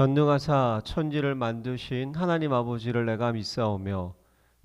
전능하사 천지를 만드신 하나님 아버지를 내가 믿사오며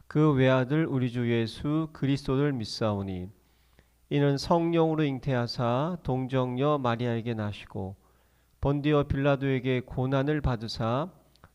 그 외아들 우리 주 예수 그리스도를 믿사오니 이는 성령으로 잉태하사 동정녀 마리아에게 나시고 본디오 빌라도에게 고난을 받으사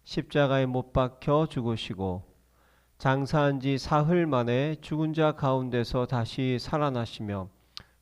십자가에 못 박혀 죽으시고 장사한 지 사흘 만에 죽은 자 가운데서 다시 살아나시며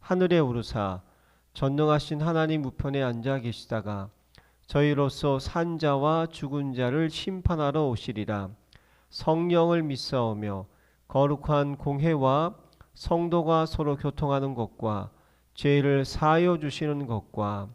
하늘에 오르사 전능하신 하나님 우편에 앉아 계시다가 저희로서 산 자와 죽은 자를 심판하러 오시리라. 성령을 믿사오며 거룩한 공회와 성도가 서로 교통하는 것과 죄를 사하여 주시는 것과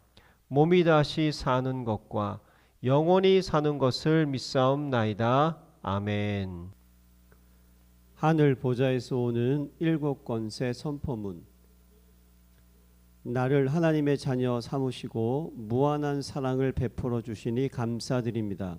몸이 다시 사는 것과 영원히 사는 것을 믿사옵나이다. 아멘. 하늘 보좌에서 오는 일곱 권세 선포문. 나를 하나님의 자녀 삼으시고 무한한 사랑을 베풀어 주시니 감사드립니다.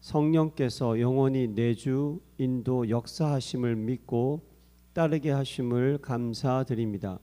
성령께서 영원히 내주 인도 역사하심을 믿고 따르게 하심을 감사드립니다.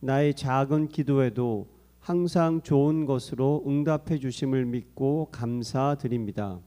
나의 작은 기도에도 항상 좋은 것으로 응답해 주심을 믿고 감사드립니다.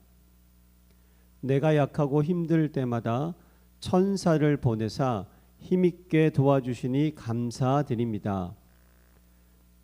내가 약하고 힘들 때마다 천사를 보내사 힘있게 도와주시니 감사드립니다.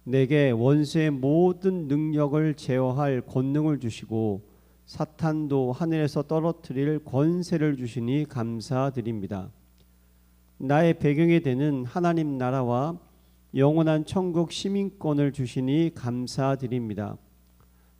내게 원수의 모든 능력을 제어할 권능을 주시고 사탄도 하늘에서 떨어뜨릴 권세를 주시니 감사드립니다. 나의 배경이 되는 하나님 나라와 영원한 천국 시민권을 주시니 감사드립니다.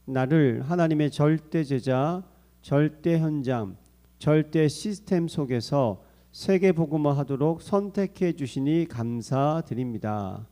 나를 하나님의 절대 제자, 절대 현장, 절대 시스템 속에서 세계 복음화 하도록 선택해 주시니 감사드립니다.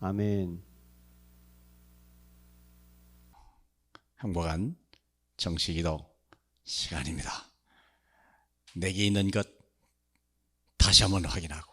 아멘. 행복한 정식기도 시간입니다. 내게 있는 것 다시 한번 확인하고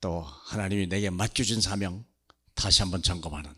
또 하나님이 내게 맡겨준 사명 다시 한번 점검하는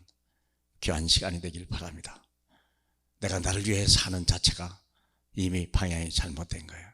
귀한 시간이 되길 바랍니다. 내가 나를 위해 사는 자체가 이미 방향이 잘못된 거예요.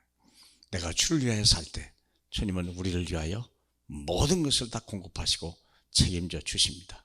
내가 주를 위하여 살 때 주님은 우리를 위하여 모든 것을 다 공급하시고 책임져 주십니다.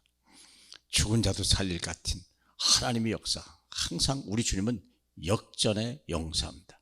죽은 자도 살릴 것 같은 하나님의 역사, 항상 우리 주님은 역전의 용사입니다.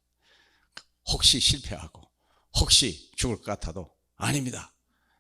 혹시 실패하고 혹시 죽을 것 같아도 아닙니다.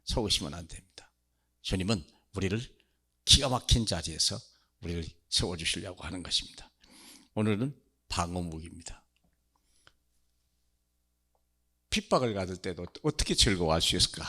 속으시면 안 됩니다. 주님은 우리를 기가 막힌 자리에서 우리를 세워주시려고 하는 것입니다. 오늘은 방어무기입니다. 핍박을 받을 때도 어떻게 즐거워할 수 있을까?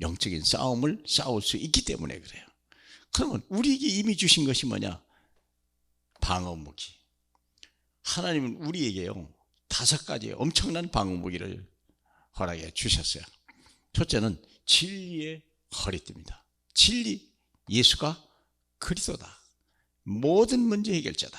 영적인 싸움을 싸울 수 있기 때문에 그래요. 그러면 우리에게 이미 주신 것이 뭐냐? 방어무기. 하나님은 우리에게요 5가지의 엄청난 방어무기를 허락해 주셨어요. 첫째는 진리의 허리띠입니다. 진리, 예수가 그리스도다. 모든 문제 해결자다.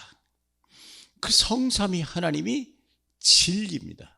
그 성삼위 하나님이 진리입니다.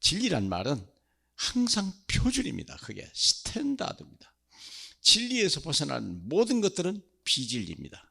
진리란 말은 항상 표준입니다. 그게 스탠다드입니다. 진리에서 벗어난 모든 것들은 비진리입니다.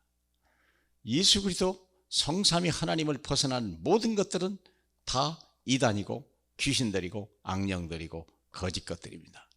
예수 그리스도 성삼위 하나님을 벗어난 모든 것들은 다 이단이고 귀신들이고 악령들이고 거짓 것들입니다.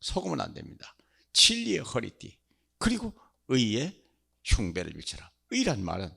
속으면 안 됩니다. 진리의 허리띠 그리고 의의 흉배를 비춰라. 의란 말은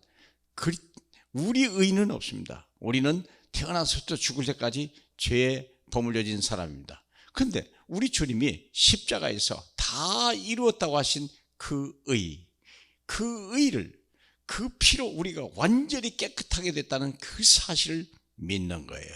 우리 의는 없습니다. 우리는 태어나서부터 죽을 때까지 죄에 버물려진 사람입니다. 그런데 우리 주님이 십자가에서 다 이루었다고 하신 그 의를 그 피로 우리가 완전히 깨끗하게 됐다는 그 사실을 믿는 거예요.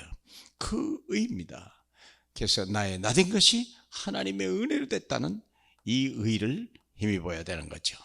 그 의입니다. 그래서 나의 나된 것이 하나님의 은혜로 됐다는 이 의를 힘입어야 되는 거죠.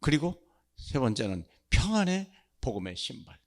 그리고 세 번째는 평안의 복음의 신발.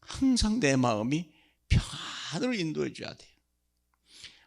항상 내 마음이 평안으로 인도해 줘야 돼요.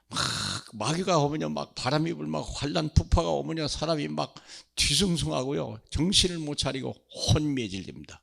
막 마귀가 오면요, 막 바람이 불면 환란 부파가 오면요, 사람이 막 뒤숭숭하고요, 정신을 못 차리고 혼미해집니다.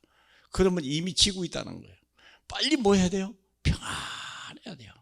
그러면 이미 지고 있다는 거예요. 빨리 뭐 해야 돼요? 평안해야 돼요.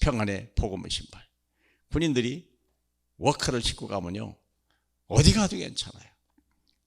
평안의 복음의 신발. 군인들이 워커를 신고 가면요, 어디 가도 괜찮아요.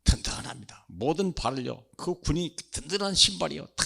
든든합니다. 모든 발을요, 그 군이 든든한 신발이요, 다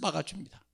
막아줍니다.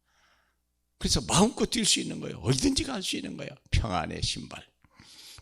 그래서 마음껏 뛸 수 있는 거예요. 어디든지 갈 수 있는 거예요. 평안의 신발,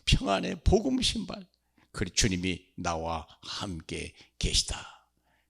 평안의 복음 신발. 그리고 주님이 나와 함께 계시다.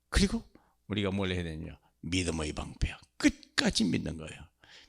그리고 우리가 뭘 해야 되냐? 믿음의 방패야. 끝까지 믿는 거예요.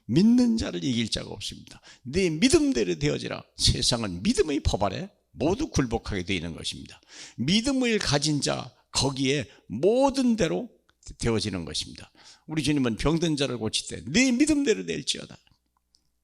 믿는 자를 이길 자가 없습니다. 네 믿음대로 되어지라. 세상은 믿음의 법 아래 모두 굴복하게 되어 있는 것입니다. 믿음을 가진 자 거기에 모든 대로 되어지는 것입니다. 우리 주님은 병든 자를 고칠 때 네 믿음대로 될지어다.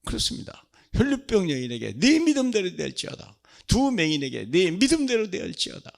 그렇습니다. 혈루병 여인에게 네 믿음대로 될지어다. 두 맹인에게 네 믿음대로 될지어다.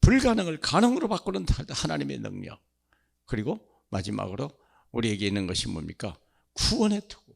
불가능을 가능으로 바꾸는 하나님의 능력. 그리고 마지막으로 우리에게 있는 것이 뭡니까? 구원의 투구.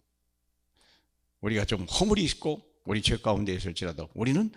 우리가 좀 허물이 있고 우리 죄 가운데 있을지라도 우리는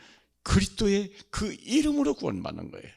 그리스도의 그 이름으로 구원받는 거예요.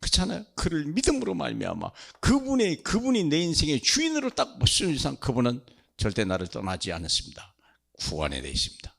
그렇잖아요. 그를 믿음으로 말미암아 그분이 내 인생의 주인으로 딱 모시는 이상 그분은 절대 나를 떠나지 않았습니다. 구원에 되어 있습니다.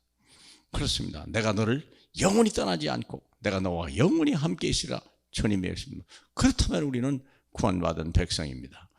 그렇습니다. 내가 너를 영원히 떠나지 않고 내가 너와 영원히 함께 있으라 주님의 말씀입니다. 그렇다면 우리는 구원받은 백성입니다.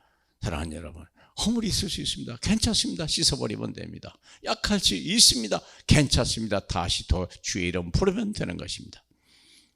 사랑하는 여러분, 허물이 있을 수 있습니다. 괜찮습니다. 씻어버리면 됩니다. 약할 수 있습니다. 괜찮습니다. 다시 더 주의 이름 부르면 되는 것입니다.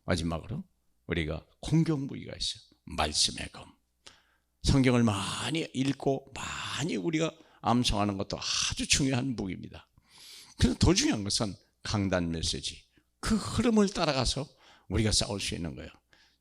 마지막으로 우리가 공경무기가 있어요. 말씀의 검. 성경을 많이 읽고 많이 우리가 암송하는 것도 아주 중요한 무기입니다. 그래서 더 중요한 것은 강단 메시지, 그 흐름을 따라가서 우리가 싸울 수 있는 거예요.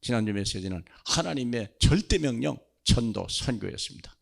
지난주 메시지는 하나님의 절대 명령, 전도, 선교였습니다.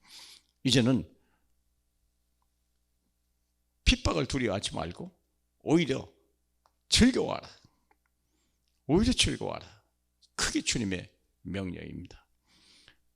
이제는 핍박을 두려워하지 말고 오히려 즐거워하라. 오히려 즐거워하라. 그게 주님의 명령입니다.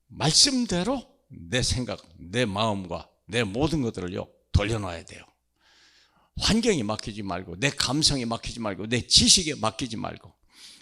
말씀대로 내 생각, 내 마음과 내 모든 것들을요 돌려놔야 돼요. 환경에 맡기지 말고, 내 감성에 맡기지 말고, 내 지식에 맡기지 말고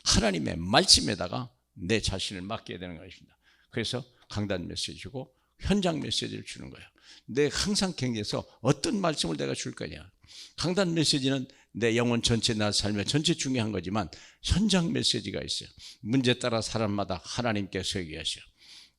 하나님의 말씀에다가 내 자신을 맡겨야 되는 것입니다. 그래서 강단 메시지고 현장 메시지를 주는 거예요. 내 항상 경계에서 어떤 말씀을 내가 줄 거냐. 강단 메시지는 내 영혼 전체, 나 삶의 전체 중요한 거지만 현장 메시지가 있어요. 문제 따라 사람마다 하나님께서 얘기하셔.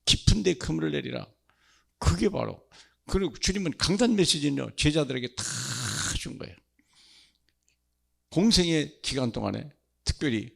깊은 데 그물을 내리라. 그게 바로, 그리고 주님은 강단 메시지는요 제자들에게 다 준 거예요. 공생의 기간 동안에 특별히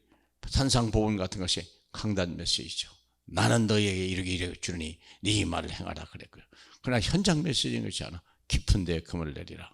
산상보훈 같은 것이 강단 메시지죠. 나는 너희에게 이르게 주니 네 말을 행하라 그랬고요. 그러나 현장 메시지는 그렇지 않아. 깊은 데에 그물을 내리라.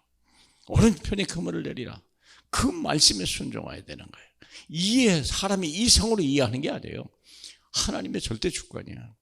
오른편에 그물을 내리라. 그 말씀에 순종해야 되는 거예요. 사람이 이성으로 이해하는 게 아니에요. 하나님의 절대 주권이야.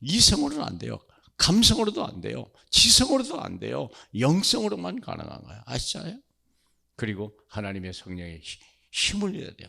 이성으로는 안 돼요. 감성으로도 안 돼요. 지성으로도 안 돼요. 영성으로만 가능한 거예요. 아시잖아요? 그리고 하나님의 성령의 힘을 내야 돼요.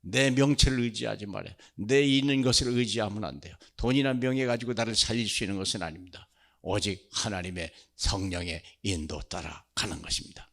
내 명체를 의지하지 말아요. 내 있는 것을 의지하면 안 돼요. 돈이나 명예 가지고 나를 살릴 수 있는 것은 아닙니다. 오직 하나님의 성령의 인도 따라 가는 것입니다.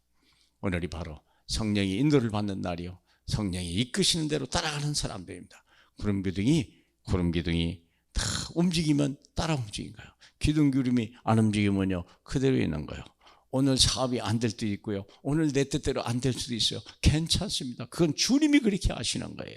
오늘이 바로 성령이 인도를 받는 날이요, 성령이 이끄시는 대로 따라가는 사람들입니다. 구름 기둥이 다 움직이면 따라 움직인 거예요. 기둥 기름이 안 움직이면요 그대로 있는 거예요. 오늘 사업이 안 될 때도 있고요, 오늘 내 뜻대로 안 될 수도 있어요. 괜찮습니다. 그건 주님이 그렇게 하시는 거예요.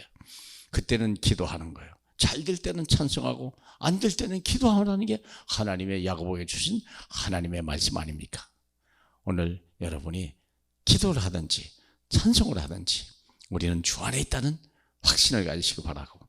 그때는 기도하는 거예요. 잘 될 때는 찬송하고 안 될 때는 기도하라는 게 하나님의 야고보에게 주신 하나님의 말씀 아닙니까? 오늘 여러분이 기도를 하든지 찬송을 하든지 우리는 주 안에 있다는 확신을 가지시기 바라고,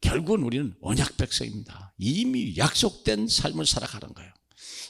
결국은 우리는 언약 백성입니다. 이미 약속된 삶을 살아가는 거예요.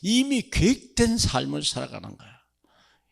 이미 계획된 삶을 살아가는 거예요.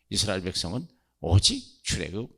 이스라엘 백성은 오직 출애굽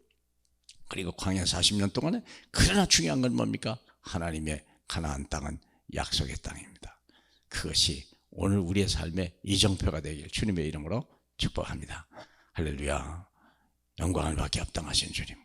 그리고 광야 40년 동안에, 그러나 중요한 건 뭡니까? 하나님의 가나안 땅은 약속의 땅입니다. 그것이 오늘 우리의 삶의 이정표가 되길 주님의 이름으로 축복합니다. 할렐루야. 영광을 받게 합당하신 주님,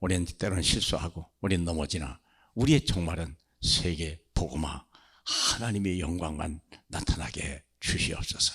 우리는 때로는 실수하고 우리는 넘어지나 우리의 종말은 세계 복음화 하나님의 영광만 나타나게 주시옵소서.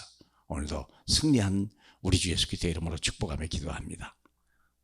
오늘도 승리한 우리 주 예수 그리스도의 이름으로 축복하며 기도합니다.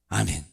아멘.